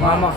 મામા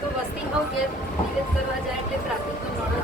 તો વસ્તી બહુ નિવેદ કરવા જાય એટલે ટ્રાફિકનો નોડો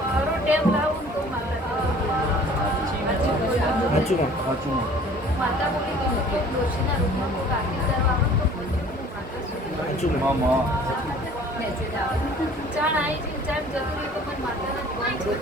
મારો ટેમ લાવું તો માતા બોલી તો ડોશીના રૂમમાં કોઈ કાકી કરવા આવે તો મેસેજ આવે ચાણ આવી છે ચાણ જરૂરી તો પણ માતાના ફોન છે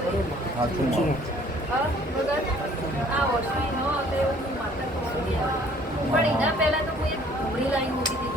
વગર આ ઓછું ન હતો એવું હું માતા કહું પણ એના પહેલા તો હું એક ઘોડી લાઈન મૂકી દીધી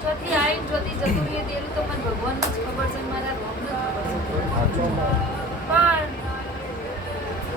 ચોથી આવીને ચોથી જરૂરી દેલું તો મને ભગવાનનું જ ખબર છે મારા રોગનું જ ખબર છે પણ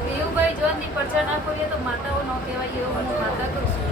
દેવુભાઈ જોનની પરચા ના કરીએ તો માતાઓ ન કહેવાય એવું હું માતા કરું છું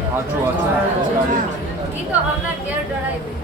ઈ તો હમણાં ઘેર ડળાઈ ગઈ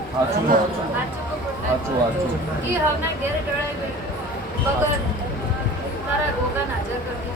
ઈ હમણાં ઘેર ડળાઈ ગઈ વગર તારા રોગાન હાજર કરતી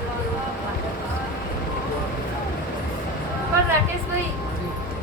પણ રાકેશભાઈ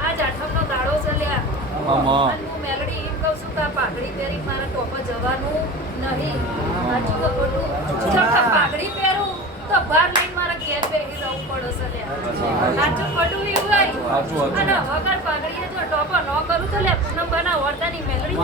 આજ આઠમનો દાડો ચાલ્યા અને હું મેલડી એમ કહું છું કે આ પાઘડી પહેરી મારા ટોપા જવાનું નહીં સાચું તો ખોટું જો પાઘડી પહેરું તો બહાર લઈને મારા ઘેર બેસી જવું પડશે સાચું ખોટું એવું અને વગર પાઘડીએ જો ટોપો ન કરું તો લે પૂનમ બના વર્તાની મેલડી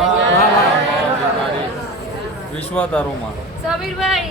વિશ્વાતારોમાં સમીરભાઈ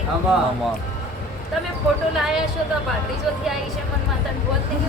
તમે ફોટો લાયા છો તો પાઘડી જોથી આવી છે મન માતા બોલ નહીં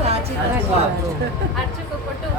સાચું તો ખોટું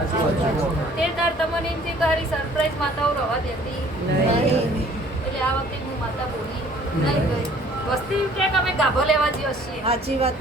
તે તાર તમને એમ કે ઘરી સરપ્રાઈઝ માતાઓ રહેવા દેતી એટલે આ વખતે હું માતા બોલી નહીં ગઈ વસ્તી કે અમે ગાભો લેવા જઈએ છીએ સાચી વાત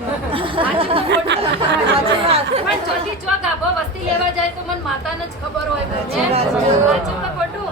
પણ ચોથી ચો ગાભો વસ્તી લેવા જાય તો મને માતાને જ ખબર હોય સાચું તો ખોટું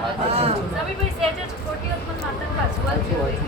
સમીરભાઈ સહેજ જ ખોટી હોત મને માતાને પાછું હોય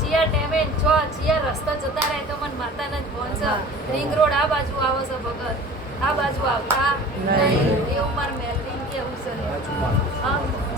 ચિયા ટેમે છો ચિયા રસ્તા જતા રહે તો મને માતાને જ ફોન છે રિંગ રોડ આ બાજુ આવો છે ભગત આ બાજુ આવતા નહીં એવું મારે મેલડીન કેવું છે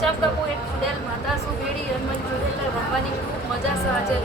ચપ કપુ એક ખુદેલ માતા શું ભેડી અને મને જોડે રમવાની ખૂબ મજા છે આજે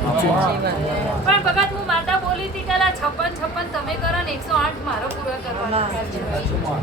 પણ ભગત હું માતા બોલી હતી કે 56 તમે કરો ને 108 મારો પૂરો કરવાનો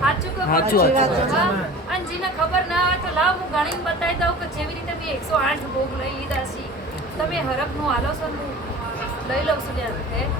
સાચું કે અને જેને ખબર ના હોય તો લાવ હું ગણીને બતાવી દઉં કે જેવી રીતે મેં 108 ભોગ લઈ લીધા છે તમે હરખનું હાલો છો હું લઈ લઉં છું ત્યાં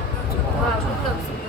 હા હું લઉં છું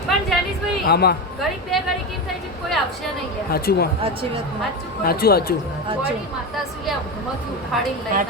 પણ જાનીશભાઈ ગરીબ બે ગરીબ કેમ થાય છે કોઈ આવશે નહીં બોડી માતા સુલ્યા હિંમતથી ઉઠાડી લઈને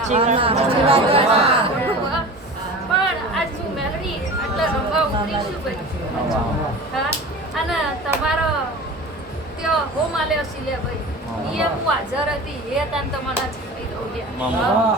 પણ આજ હું મેલડી એટલે રંગા ઉતરીશું ભાઈ હા અને તમારો ત્યાં હોમ આલ્યો છે લે ભાઈ એ હું હાજર હતી એ તાન તમારા છોડી દઉં લ્યા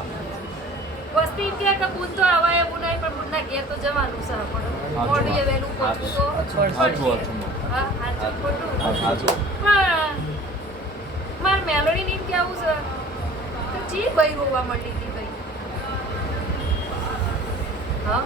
વસ્તી કે બુન તો આવા એવું નહીં પણ બુનના ઘેર તો જવાનું છે પણ મોઢીએ વહેલું પહોંચવું તો હા સાચું ખોટું પણ મારે મેલોડી ને કેવું છે તો જી ભાઈ રોવા માંડી હતી ભાઈ હા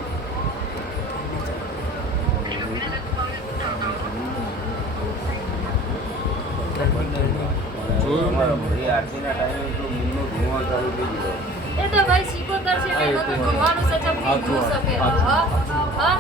એ તો ભાઈ શીખોતર છે એનો તો જોવાનું છે કે ભૂલવું શકે હા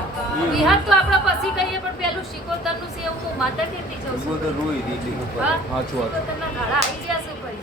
વિહાર તો આપણે પછી કહીએ પણ પેલું શીખોતરનું છે એવું હું માતા કહેતી છું હા શીખોતરના દાડા આવી ગયા છે ભાઈ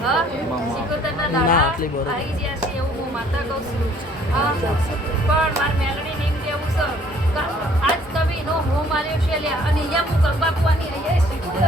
હા શીખોતરના દાડા આવી ગયા છે એવું હું માતા કહું છું હા પણ માર મેલડીને એમ કેવું છે આજ તમે એનો હોમ આવ્યો છે લ્યા અને અહીંયા હું કંબાપવાની અહીંયા શીખોતર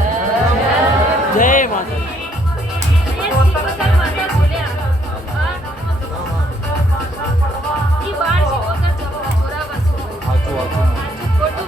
જય માતા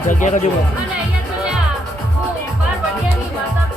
જગ્યા કજો અને અહીંયા તો લ્યા હું બાર બડિયાની માતા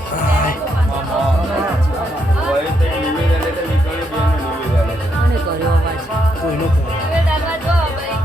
અને કર્યો અવાજ કોઈનો હવે દાદા જો ભાઈ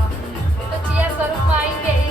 તો ચિયા સ્વરૂપમાં આવી ગઈ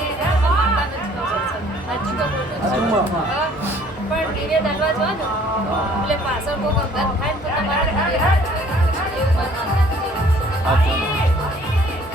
પણ ધીરે દાદા જો ને એટલે પાછળ કોઈ ગંગત થાય તો તમારે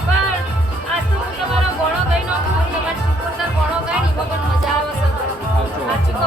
પણ આજ તો હું તમારો ઘણો ગઈ નો તમારે શીખોતર ઘણો ગઈ ને એમાં પણ મજા આવે છે સાચું કહું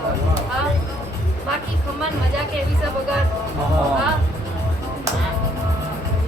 હા બાકી ખમાન મજા કેવી છે બગર હા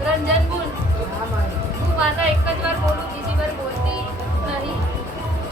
રંજન બોલ હું માતા એક જ વાર બોલું બીજી વાર બોલતી નહીં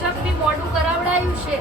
ચમ બી મોઢું કરાવડાયું છે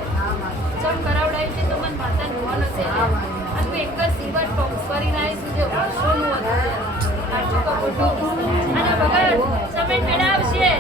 ચમ કરાવડાયું છે તો મને માતા નોન હશે અને એક જ સિવટ પંપ કરીને આવીશું જે વર્ષોનું હતું અને બગર સમય મેળવશે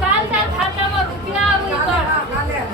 કાલ તાર ખાતામાં રૂપિયા આવું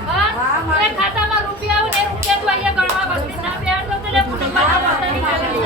હા એ ખાતામાં રૂપિયા આવું ને રૂપિયા તું અહીંયા ગણવા બગડી ના બેહાડતો તો લે પૂનમમાં પોતાની કાગળ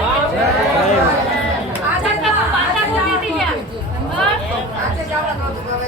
માતા બોલી હતી ત્યાં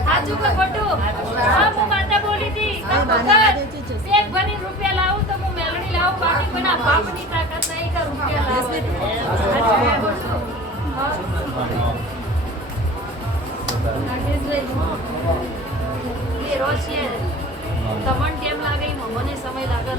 સાચું કે ખોટું હા હું માતા બોલી હતી શેક ભરી રૂપિયા લાવું તો હું મેલડી લાવું બાકી કોઈના બાપની તાકાત નહીં કે રૂપિયા લાવું એ રોજ છે તમને કેમ લાગે મને સમય લાગે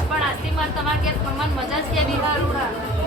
પણ આજથી મારે તમારે ઘેર તમને મજા જ કેવી હારું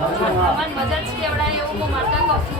તમને મજા જ કેવડાય એવું હું માતા કહું છું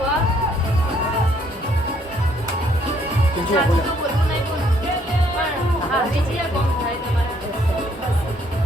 સાચું તો બોલવું નહીં બોલું પણ હવે જ્યાં કોમ થાય તમારા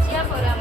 જ્યાં પરામ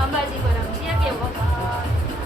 અંબાજી પરામ જ્યાં કેવો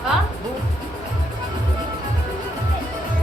હા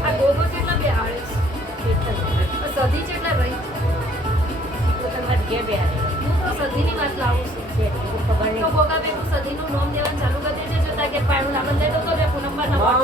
આ ગોગો કેટલા બે આવે સધી જેટલા રહી હું તો સધીની વાત લાવું છું તો ગોગા બે હું સધીનું નામ દેવાનું ચાલુ કરી દેજે જો તાકે પાડું લાગન દે તો રે પૂનમમાં નવા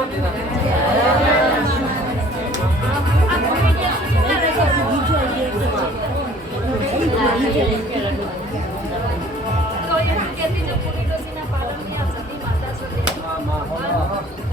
તો એ કેતી જો પૂરી ડોસીના પાલનની આ સધી માતા છો દે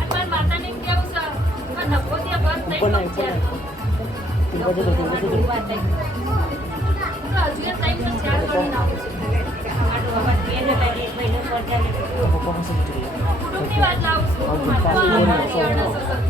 અને માતાને કેવું છે નફો ત્યાં બંધ નહીં પહોંચ્યા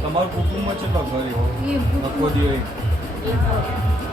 તમારું કુટુંબમાં કેટલો ઘરે હો આખો દિવસ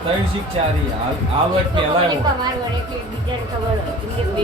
3 શીખ 4 હાલ વાત પહેલા આવ્યો ખબર નહીં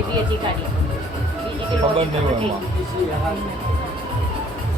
હોય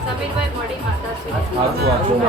સમીરભાઈ મોડી માતા છે હાચું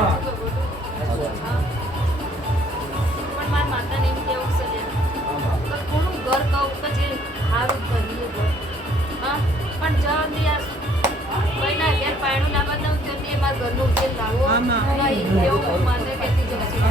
પણ મારા માતાને એમ કેવું છે કે કોનું ઘર કહું કે જે સારું કરીએ ઘર હા પણ જવાની આ કોઈના ઘેર પાયણું ના બતાવું તો તે મારા ઘરનો ઉકેલ લાવો નહીં એવું હું માને કહેતી જઉં છું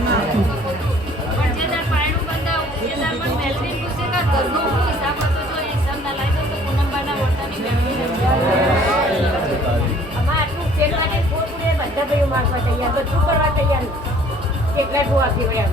પણ જે તાર પાયણું બંધાવું એ તાર પણ મેલવી પૂછે કે ઘરનો શું હિસાબ હતો જો એ હિસાબ ના લાવી દો તો પૂનમબાના વર્તાની મેળવી આટલું ફેર માટે થોડું બધા ભાઈઓ મારવા તૈયાર બધું કરવા તૈયાર કેટલા ડોવા પીવડ્યા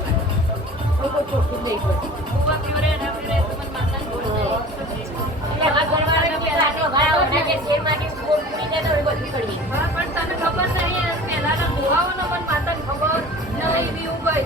કોઈ કોઈ ચોખ્ખું નહીં પડે બુવા પીવરે ના પીવરે તો મને માતાને બોલ દે એટલે આ ઘરવાળા પેલા આટલો ભાઈ આવતા કે શેર માટે ફોન પૂરી જાય તો બધું કરી હા પણ તને ખબર નહીં પહેલાના બુવાઓનો મને માતાને ખબર નહીં બીવું ગઈ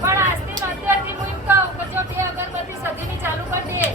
પણ આજથી અત્યારથી હું એમ કહું કે જો બે અગરબત્તી સદીની ચાલુ કરી દે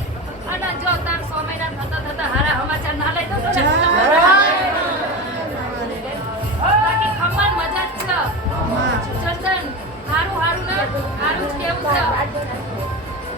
અને જો તાર 100 મહિના થતા થતા હારા સમાચાર ના લઈ દો તો બાકી ખમણ મજા જ છે ચંદન હારું હારું ના હારું જ કેવું છે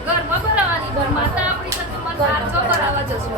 ઘરમાં ભરાવાની ઘર માતા આપણી તો મન આરજો ભરાવા જશો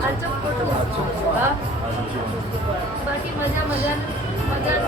આરજો ખોટું હા બાકી મજા મજા મજા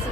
છે